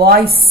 Voice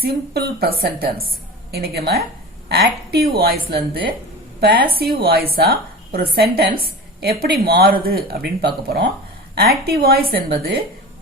simple present tense. இன்னைக்கு நம்ம active வாய்ஸ்ல இருந்து பாசிவ் வாய்ஸா ஒரு சென்டென்ஸ் எப்படி மாறுது அப்படின்னு பார்க்க போறோம். ஆக்டிவ் வாய்ஸ் என்பது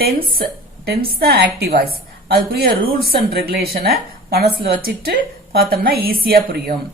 டென்ஸ் தான் ஆக்டிவ் வாய்ஸ். அதுக்குரிய ரூல்ஸ் அண்ட் ரெகுலேஷனை மனசுல வச்சுட்டு பார்த்தோம்னா ஈஸியா புரியும்.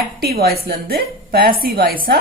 ஆக்டிவ் வாய்ஸ்ல இருந்து பாசிவ் வாய்ஸா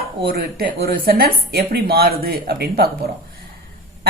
ஒரு சென்டென்ஸ் எப்படி மாறுது அப்படின்னு பார்க்க போறோம்.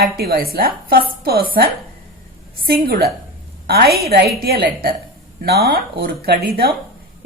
ஆக்டிவ் வாய்ஸ்ல first person singular. I write a letter. நான் ஒரு கடிதம்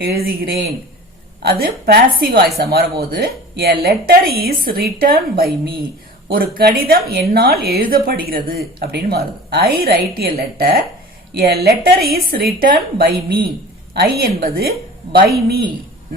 எழுதுகிறேன். அது பாசிவ் வாய்ஸா மாறும்போது a letter is written by me. ஒரு கடிதம் என்னால் எழுதப்படுகிறது அப்படின்னு மாறுது. I write a letter. A letter is written by me. I என்பது பை மீ,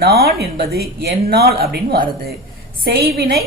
நான் என்பது என்னால் அப்படின்னு மாறுது. செய்வினை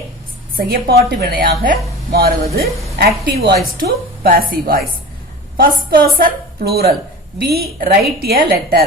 செய்யப்பாட்டு வினையாக மாறுவது active voice to passive voice. First person plural. we write a letter.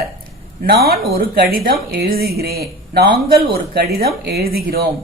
நான் ஒரு கடிதம் எழுதுகிறேன். நாங்கள் ஒரு கடிதம் எழுதுகிறோம்.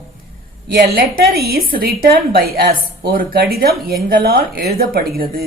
a letter is written by us. ஒரு கடிதம் எங்களால் எழுதப்படுகிறது.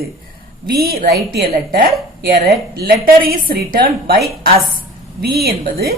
we write a letter. a letter is written by us. we என்பது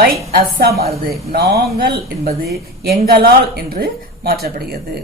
by us மாறுது. நாங்கள் என்பது எங்களால் என்று மாற்றப்படுகிறது.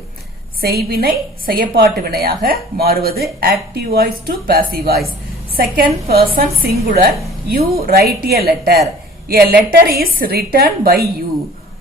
செய்வினை செய்யப்பாட்டு வினையாக மாறுவது active voice to passive voice. Second person singular. You write a letter. A letter is written by you.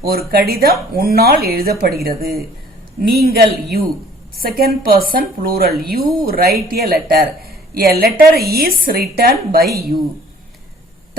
ஒரு கடிதம் உன்னால் எழுதப்படுகிறது. நீங்கள் you. Second person plural. You write a letter. A letter is written by you.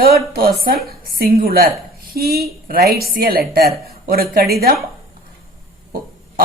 Third person singular. He writes a letter. ஒரு கடிதம்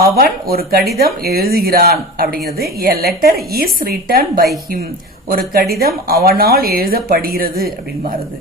அவன் ஒரு கடிதம் எழுதுகிறான் அப்படிங்கிறது a letter is written by him. ஒரு கடிதம் அவனால் எழுதப்படுகிறது அப்படின்னு மாறுது.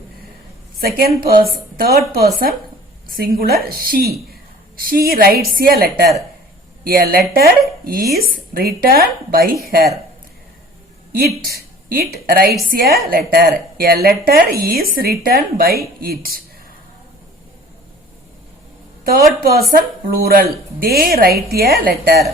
Third person singular. She writes a letter. A letter is written by her. It writes a letter. A letter is written by it. Third person plural. They write a letter.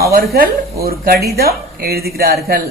அவர்கள் ஒரு கடிதம் எழுதுகிறார்கள்.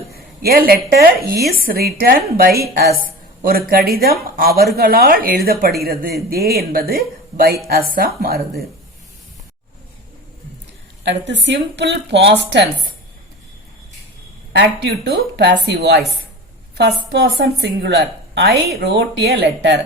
A letter is written by us. ஒரு கடிதம் அவர்களால் எழுதப்படுகிறது. தே என்பது by us மாறுது. அடுத்து simple past tense. Active to passive voice. First person singular. I wrote a letter.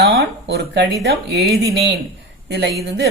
நான் ஒரு கடிதம் எழுதினேன். இதுல இது வந்து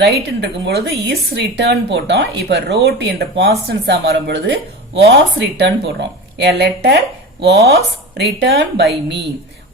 ரைட் இருக்கும் பொழுது இஸ் ரிட்டர்ன் போட்டோம். இப்ப ரோட் என்ற பாஸ்ட் டென்ஸா மாறும் பொழுது வாஸ் ரிட்டர்ன் போடுறோம். A letter was written by me.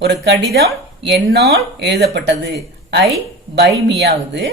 ஒரு கடிதம் என்னால் எழுதப்பட்டது. ஐ பை மீ ஆகுது.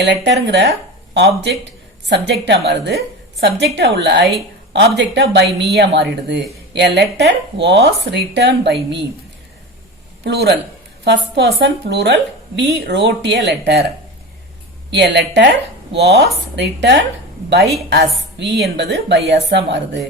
எ லெட்டர்ங்கிற ஆப்ஜெக்ட் சப்ஜெக்டா மாறுது. சப்ஜெக்டா உள்ள ஐ ஆப்ஜெக்டா பை மீயா மாறிடுது. A letter was written by me. Plural. First person plural. We wrote a letter. A letter was written by us. We என்பது by us மாறுது.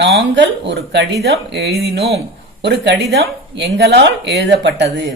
நாங்கள் ஒரு கடிதம் எழுதினோம். ஒரு கடிதம் எங்களால் எழுதப்பட்டது.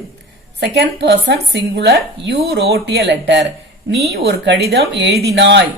Second person singular. You wrote a letter. நீ ஒரு கடிதம் எழுதினாய்.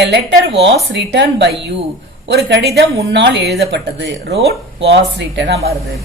A letter was written by you. ஒரு கடிதம் உன்னால் எழுதப்பட்டது. wrote was written மாறுது.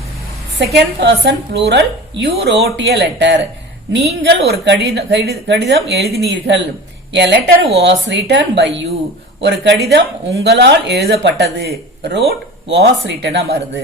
Second person plural. You wrote a letter. நீங்கள் ஒரு கடிதம் எழுதினீர்கள். A letter was written by you. ஒரு கடிதம் உங்களால் எழுதப்பட்டது. ரோட் வாஸ் ரிட்டன் மாறுது.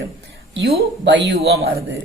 யூ பை யூவா மாறுது.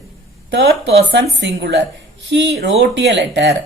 Third person singular. He wrote a letter.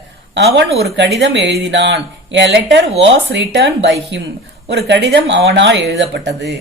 அவன் ஒரு கடிதம் எழுதினான். A letter was written by him. ஒரு கடிதம் அவனால் எழுதப்பட்டது.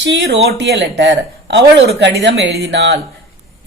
She wrote a letter. அவள் ஒரு கடிதம் எழுதினாள்.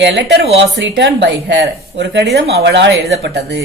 A letter was written by her. ஒரு கடிதம் அவளால் எழுதப்பட்டது.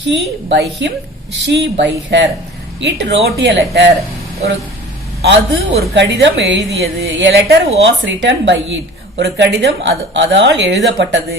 He by him, she by her. It wrote a letter. அது ஒரு கடிதம் எழுதியது. A letter was written by it. ஒரு கடிதம் அதால் எழுதப்பட்டது.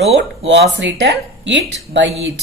Wrote was written it by it.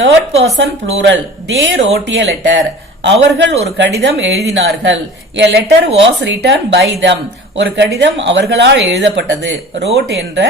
Third person plural. They wrote a letter. அவர்கள் ஒரு கடிதம் எழுதினார்கள். A letter was written by them. ஒரு கடிதம் அவர்களால் எழுதப்பட்டது. wrote என்ற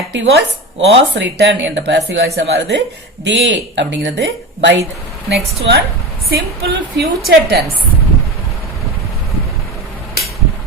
ஆக்டிவ் வாய்ஸ், was written என்ற பாசிவ் வாய்ஸ் மாறுது. they அப்படிங்கிறது by. Next one simple future tense.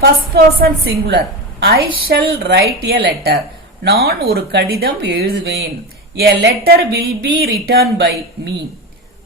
First person singular. I shall write a letter. நான் ஒரு கடிதம் எழுதுவேன். A letter will be written by me.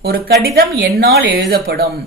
ஒரு கடிதம் என்னால் எழுதப்படும்.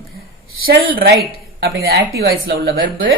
Shall write அப்படிங்கிற ஆக்டிவ் வாய்ஸ்ல உள்ள வெர்பு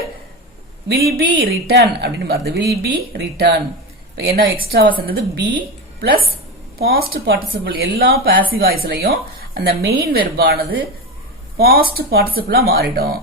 will be written அப்படின்னு வருது. will be written. என்ன எக்ஸ்ட்ராவா சேர்ந்தது be plus past participle. எல்லா பாசிவ் வாய்ஸ்லயும் அந்த மெயின் வெர்பானது பாஸ்ட் பார்ட்டிசிபிளா மாறிடும்.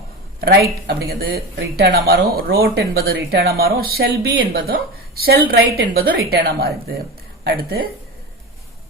ரைட் அப்படிங்கிறது ரிட்டர்னா மாறும். ரோட் என்பது ரிட்டர்னா மாறும். ஷெல் பி என்பதும் ஷெல் ரைட் என்பதும் ரிட்டர்னா மாறுது. அடுத்து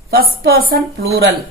first person plural.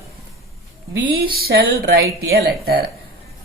we shall write a letter.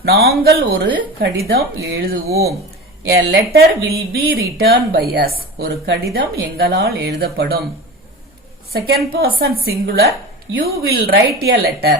நாங்கள் ஒரு கடிதம் எழுதுவோம். a letter will be written by us. ஒரு கடிதம் எங்களால் எழுதப்படும். Second person singular. you will write a letter.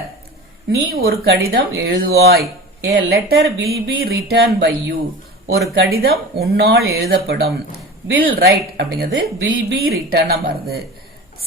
நீ ஒரு கடிதம் எழுதுவாய். A letter will be written by you. ஒரு கடிதம் உன்னால் எழுதப்படும். will write அப்படிங்கிறது will be written வருது.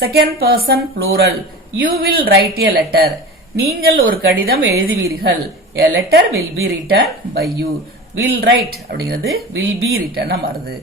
Second person plural. you will write a letter. நீங்கள் ஒரு கடிதம் எழுதுவீர்கள். A letter will be written by you. will write அப்படிங்கிறது will be written வருது.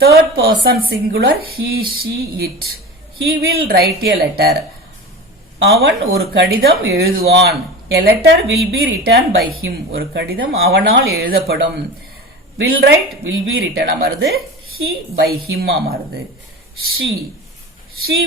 Third person singular. he she it. he will write a letter. அவன் ஒரு கடிதம் எழுதுவான். A letter will be written by him. ஒரு கடிதம் அவனால் எழுதப்படும். will write will be written அமருது. he by him அமருது. she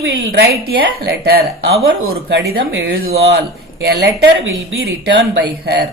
will write a letter. அவர் ஒரு கடிதம் எழுதுவாள். A letter will be written by her.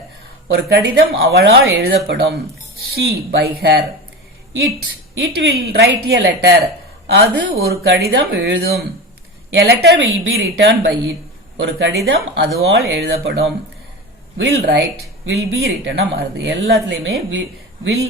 ஒரு கடிதம் அவளால் எழுதப்படும். she by her. it will write a letter. அது ஒரு கடிதம் எழுதும். A letter will be written by it. ஒரு கடிதம் அதுவால் எழுதப்படும். will write will be written மாறுது. எல்லாத்துலயுமே will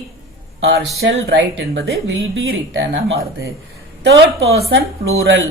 or shall write என்பது will be written மாறுது. Third person plural.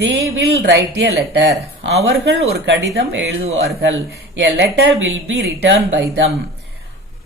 they will write a letter. அவர்கள் ஒரு கடிதம் எழுதுவார்கள். a letter will be written by them.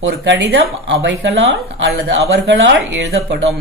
ஒரு கடிதம் அவைகளால் அல்லது அவர்களால் எழுதப்படும்.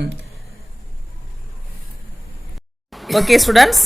Okay students,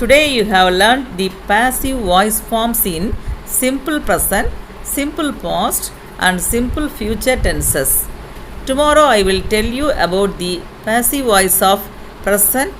today you have learned the passive voice forms in simple present, simple past and simple future tenses. Tomorrow I will tell you about the passive voice of present,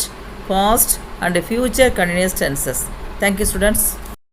past and future continuous tenses. Thank you students.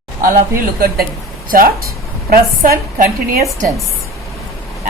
All of you look at the chart. Present continuous tense.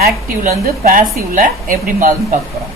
Active வந்து passive ல எப்படி மாறும் பார்க்கிறோம்.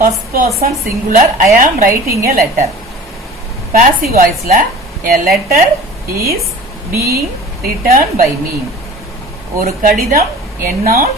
First person singular. I am writing a letter. Passive voice ல a letter is being written by me. ஒரு கடிதம் என்னால்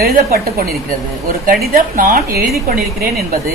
எழுதப்பட்டு கொண்டிருக்கிறது. ஒரு கடிதம் நான் எழுதி கொண்டிருக்கிறேன் என்பது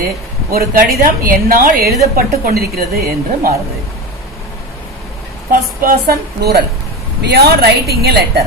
ஒரு கடிதம் என்னால் எழுதப்பட்டு கொண்டிருக்கிறது என்று மாறுது. First person plural. we are writing a letter.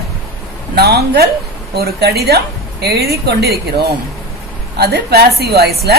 நாங்கள் ஒரு கடிதம் எழுதி கொண்டிருக்கிறோம். அது passive voiceல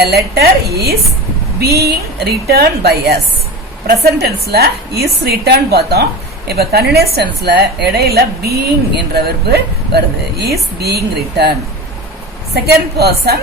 a letter is being written by us. present tenseல is written பார்த்தோம். இப்ப continuous tenseல இடையில being என்ற வெர்பு வருது. is being written. second person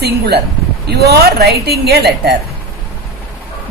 singular. you are writing a letter.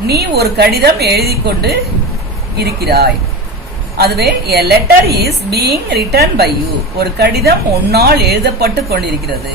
நீ ஒரு கடிதம் எழுதி கொண்டு இருக்கிறாய். அதுவே a letter is being written by you. ஒரு கடிதம் உன்னால் எழுதப்பட்டு கொண்டிருக்கிறது.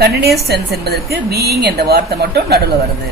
continuous tense என்பதற்கு being என்ற வார்த்தை மட்டும் நடுவில் வருது.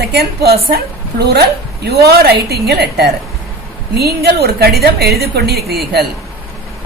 Second person plural. you are writing a letter. நீங்கள் ஒரு கடிதம் எழுதி கொண்டிருக்கிறீர்கள்.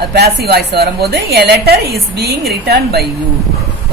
அது passive voice வரும்போது a letter is being written by you.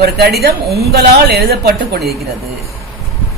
ஒரு கடிதம் உங்களால் எழுதப்பட்டு கொண்டிருக்கிறது.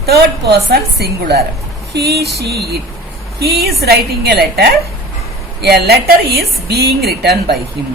Third person singular. he she it. he is writing a letter. A letter is being written by him.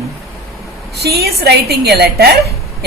She is writing a letter.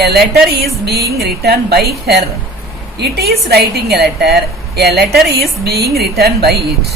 A letter is being written by her. It is writing a letter. A letter is being written by it.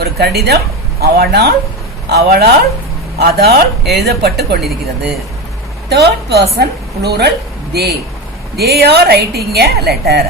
ஒரு கடிதம் அவனால் அவளால் அதால் எழுதப்பட்டு கொண்டிருக்கிறது. Third person plural. they are writing a letter.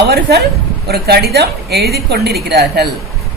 அவர்கள் ஒரு கடிதம் எழுதி கொண்டிருக்கிறார்கள்.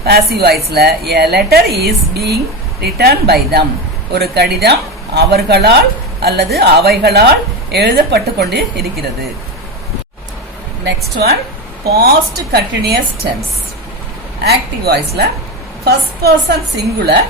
passive voiceல a letter is being written by them. ஒரு கடிதம் அவர்களால் அல்லது அவைகளால் எழுதப்பட்டு கொண்டு இருக்கிறது. Next one past continuous tense. active voiceல first person singular.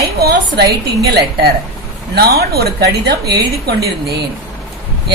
I was writing a letter. நான் ஒரு கடிதம் எழுதி கொண்டிருந்தேன்.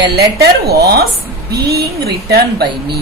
A letter was being written by me.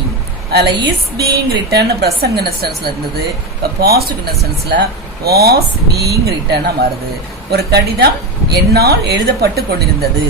அதுல is being written present continuous இருந்தது. இப்ப பாஸ்ட் கண்டினியூஸ்ல வாஸ் பீயிங் ரிட்டர்ன் மாறுது. ஒரு கடிதம் என்னால் எழுதப்பட்டு கொண்டிருந்தது.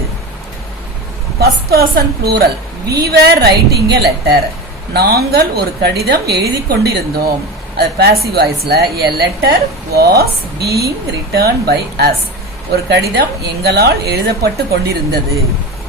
First person plural we were writing a letter. நாங்கள் ஒரு கடிதம் எழுதி கொண்டிருந்தோம். அது பாசிவ் வாய்ஸ்ல a letter was being written by us. ஒரு கடிதம் எங்களால் எழுதப்பட்டு கொண்டிருந்தது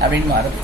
அப்படின்னு மாறுது.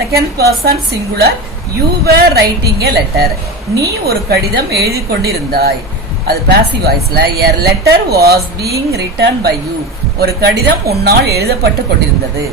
Second person singular you were writing a letter. நீ ஒரு கடிதம் எழுதி கொண்டிருந்தாய். அது பாசிவ் வாய்ஸ்ல a letter was being written by you. ஒரு கடிதம் உன்னால் எழுதப்பட்டு கொண்டிருந்தது.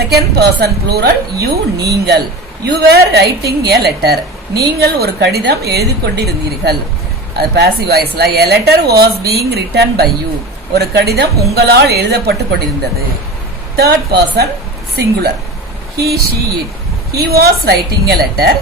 செகண்ட் பர்சன் ப்ளூரல் you நீங்கள் you were writing a letter. நீங்கள் ஒரு கடிதம் எழுதி கொண்டிருந்தீர்கள். அது பாசிவ் வாய்ஸ்ல a letter was being written by you. ஒரு கடிதம் உங்களால் எழுதப்பட்டு கொண்டிருந்தது. Third person singular he she it. He was writing a letter.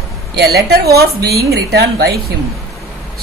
A letter was being written by him.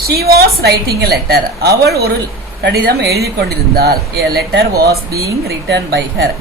She was writing a letter. அவள் ஒரு கடிதம் எழுதி கொண்டிருந்தாள். A letter was being written by her.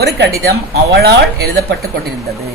ஒரு கடிதம் அவளால் எழுதப்பட்டு கொண்டிருந்தது.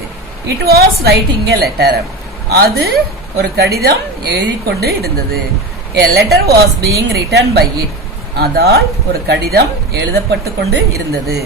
It was writing a letter. அது ஒரு கடிதம் எழுதி கொண்டு இருந்தது. A letter was being written by it. அதால் ஒரு கடிதம் எழுதப்பட்டு கொண்டு இருந்தது.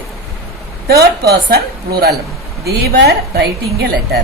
Third person plural they were writing a letter.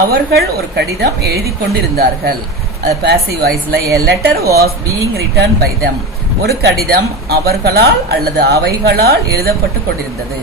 அவர்கள் ஒரு கடிதம் எழுதி கொண்டிருந்தார்கள். அது பாசிவ் வாய்ஸ்ல a letter was being written by them. ஒரு கடிதம் அவர்களால் அல்லது அவைகளால் எழுதப்பட்டு கொண்டிருந்தது.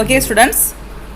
Okay students,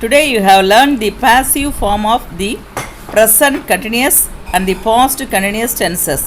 today you have learned the passive form of the present continuous and the past continuous tenses.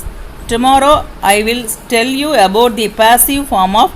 Tomorrow I will tell you about the passive form of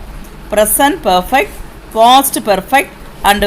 present perfect, past perfect and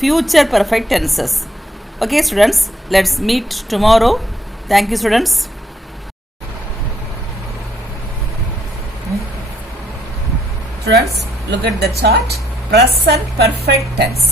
future perfect tenses. Okay students, let's meet tomorrow. Thank you students. Students, look at the chart. Present perfect tense.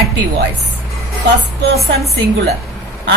Active voice. First person singular.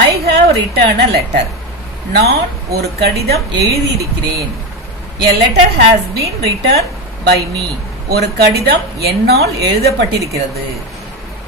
I have written a letter. நான் ஒரு கடிதம் எழுதியிருக்கிறேன். A letter has been written by me. ஒரு கடிதம் என்னால் எழுதப்பட்டிருக்கிறது.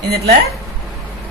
இந்த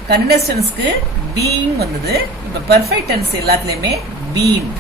continuous டென்ஸ்க்கு being வந்தது. இப்ப பெர்ஃபெக்ட் டென்ஸ் எல்லாத்துலயுமே been.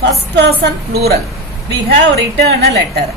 First person plural we have written a letter.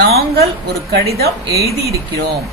நாங்கள் ஒரு கடிதம் எழுதி இருக்கிறோம்.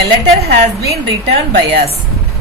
A letter has been written by us.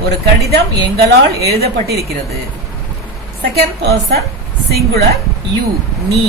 ஒரு கடிதம் எங்களால் எழுதப்பட்டிருக்கிறது. செகண்ட் பர்சன் சிங்குலர் you நீ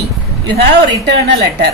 you have written a letter.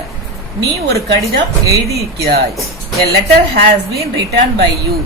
நீ ஒரு கடிதம் எழுதியிருக்கிறாய். A letter has been written by you.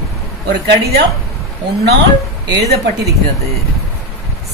ஒரு கடிதம் உன்னால் எழுதப்பட்டிருக்கிறது.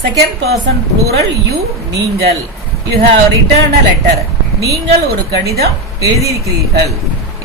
செகண்ட் பர்சன் ப்ளூரல் you நீங்கள் you have written a letter. நீங்கள் ஒரு கடிதம் எழுதியிருக்கிறீர்கள்.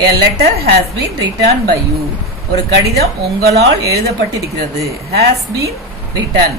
A letter has been written by you. ஒரு கடிதம் உங்களால் எழுதப்பட்டிருக்கிறது. Has been written.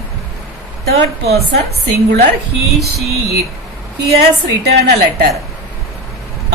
Third person singular he she it. He has written a letter.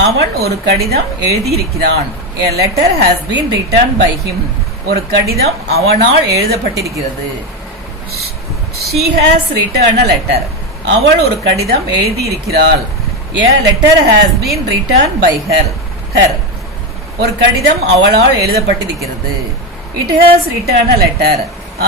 அவன் ஒரு கடிதம் எழுதியிருக்கிறான். A letter has been written by him. ஒரு கடிதம் அவனால் எழுதப்பட்டிருக்கிறது. She has written a letter. அவள் ஒரு கடிதம் எழுதியிருக்கிறாள். A letter has been written by her. ஒரு கடிதம் அவளால் எழுதப்பட்டிருக்கிறது. It has written a letter.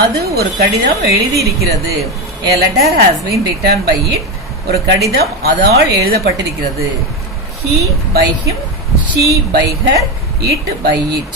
அது ஒரு கடிதம் எழுதியிருக்கிறது. A letter has been written by it. ஒரு கடிதம் அதால் எழுதப்பட்டிருக்கிறது. He by him, she by her, it by it.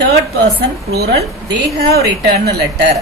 Third person plural they have written a letter.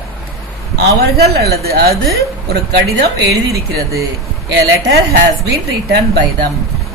அவர்கள் அல்லது அது ஒரு கடிதம் எழுதியிருக்கிறது. A letter has been written by them.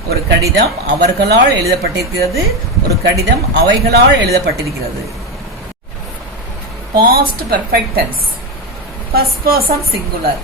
ஒரு கடிதம் அவர்களால் எழுதப்பட்டிருக்கிறது. ஒரு கடிதம் அவைகளால் எழுதப்பட்டிருக்கிறது. Past perfect tense. First person singular.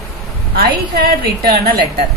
I had written a letter.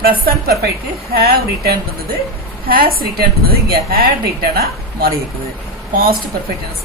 Present perfect have written இருந்தது. Has written இருந்தது. இங்க had written மாறி இருக்குது. Past perfect tense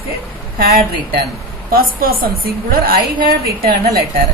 had written. First person singular I had written a letter.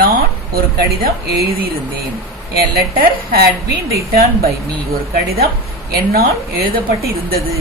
நான் ஒரு கடிதம் எழுதியிருந்தேன். A letter had been written by me. ஒரு கடிதம் என்னால் எழுதப்பட்டு இருந்தது.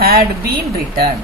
Had been written.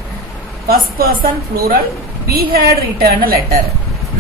First person plural we had written a letter.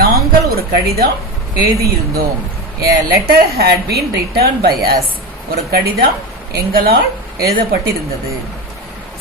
நாங்கள் ஒரு கடிதம் எழுதியிருந்தோம். A letter had been written by us. ஒரு கடிதம் எங்களால் எழுதப்பட்டிருந்தது.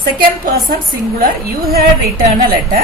Second person singular you had written a letter.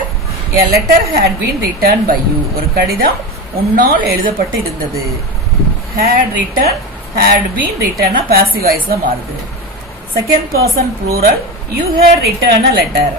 A letter had been written by you. ஒரு கடிதம் உன்னால் எழுதப்பட்டு இருந்தது. had written, had been written passive voice மாறுது. Second person plural you had written a letter.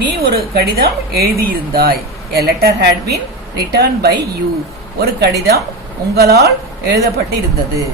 நீ ஒரு கடிதம் எழுதியிருந்தாய். a letter had been written by you. ஒரு கடிதம் உங்களால் எழுதப்பட்டு இருந்தது.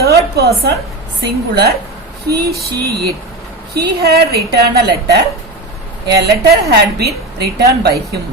Third person singular he, she, it. he had written a letter. a letter had been written by him.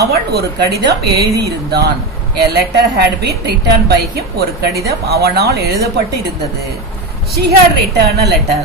அவன் ஒரு கடிதம் எழுதியிருந்தான். a letter had been written by him. ஒரு கடிதம் அவனால் எழுதப்பட்டு இருந்தது. she had written a letter.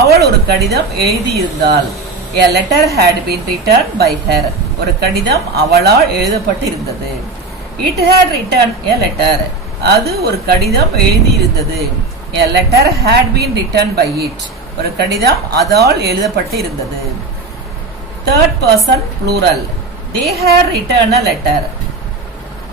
அவள் ஒரு கடிதம் எழுதியிருந்தாள். a letter had been written by her. ஒரு கடிதம் அவளால் எழுதப்பட்டு இருந்தது. it had written a letter. அது ஒரு கடிதம் எழுதியிருந்தது. a letter had been written by it. ஒரு கடிதம் அதால் எழுதப்பட்டு இருந்தது. Third person plural they had written a letter.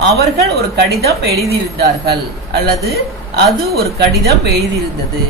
அவர்கள் ஒரு கடிதம் எழுதியிருந்தார்கள் அல்லது அது ஒரு கடிதம் எழுதியிருந்தது.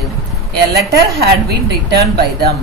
a letter had been written by them.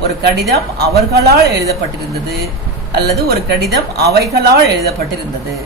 ஒரு கடிதம் அவர்களால் எழுதப்பட்டிருந்தது அல்லது ஒரு கடிதம் அவைகளால் எழுதப்பட்டிருந்தது.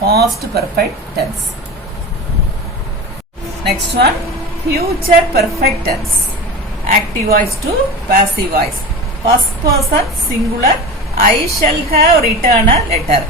past perfect tense. Next one, future perfect tense. Active voice to passive voice. First person singular I shall have written a letter.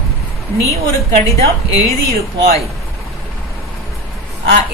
நீ ஒரு கடிதம் எழுதியிருப்பாய்.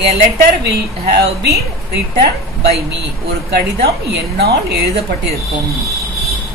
A letter will have been written by me. ஒரு கடிதம் என்னால் எழுதப்பட்டிருக்கும்.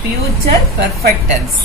Future perfect tense.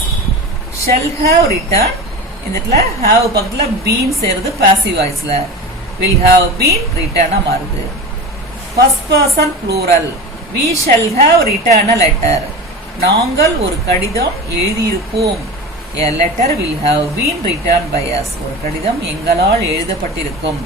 Shall have written. இந்த இடத்துல have பக்கத்துல been சேருது passive voiceல. Will have been written மாறுது. First person plural. We shall have written a letter. நாங்கள் ஒரு கடிதம் எழுதியிருப்போம். A letter will have been written by us. ஒரு கடிதம் எங்களால் எழுதப்பட்டிருக்கும்.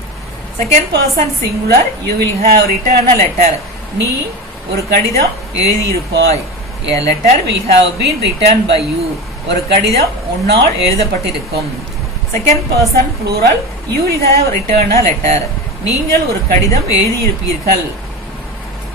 Second person singular you will have written a letter. நீ ஒரு கடிதம் எழுதியிருப்பாய். A letter will have been written by you. ஒரு கடிதம் உன்னால் எழுதப்பட்டிருக்கும். Second person plural you will have written a letter. நீங்கள் ஒரு கடிதம் எழுதியிருப்பீர்கள்.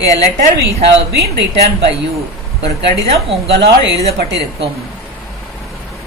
A letter will have been written by you. ஒரு கடிதம் உங்களால் எழுதப்பட்டிருக்கும்.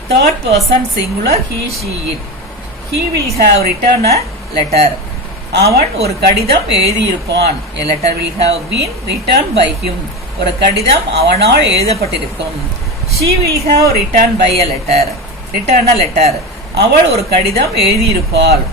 Third person singular he, she, it. He will have written a letter. அவன் ஒரு கடிதம் எழுதியிருப்பான். A letter will have been written by him. ஒரு கடிதம் அவனால் எழுதப்பட்டிருக்கும். She will have written by a letter. Written a letter. அவள் ஒரு கடிதம் எழுதியிருப்பாள்.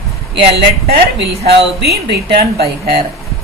A letter will have been written by her.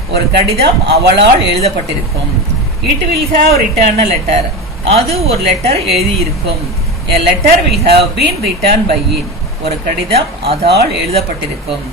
ஒரு கடிதம் அவளால் எழுதப்பட்டிருக்கும். It will have written a letter. அது ஒரு லெட்டர் எழுதியிருக்கும். A letter will have been written by it. ஒரு கடிதம் அதால் எழுதப்பட்டிருக்கும்.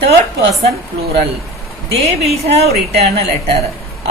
Third person plural they will have written a letter.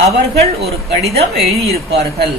அவர்கள் ஒரு கடிதம் எழுதியிருப்பார்கள்.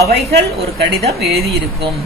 அவைகள் ஒரு கடிதம் எழுதியிருக்கும்.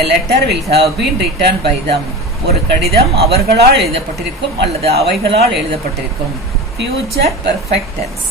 A letter will have been written by them. ஒரு கடிதம் அவர்களால் எழுதப்பட்டிருக்கும் அல்லது அவைகளால் எழுதப்பட்டிருக்கும். Future perfect tense.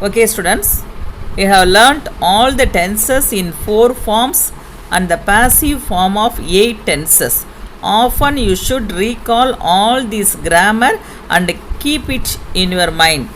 Okay students, we have learnt all the tenses in 4 forms and the passive form of 8 tenses. Often you should recall all this grammar and keep it in your mind.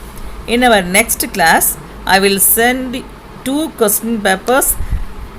In our next class, I will send 2 question papers.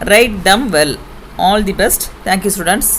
Write them well. All the best. Thank you students.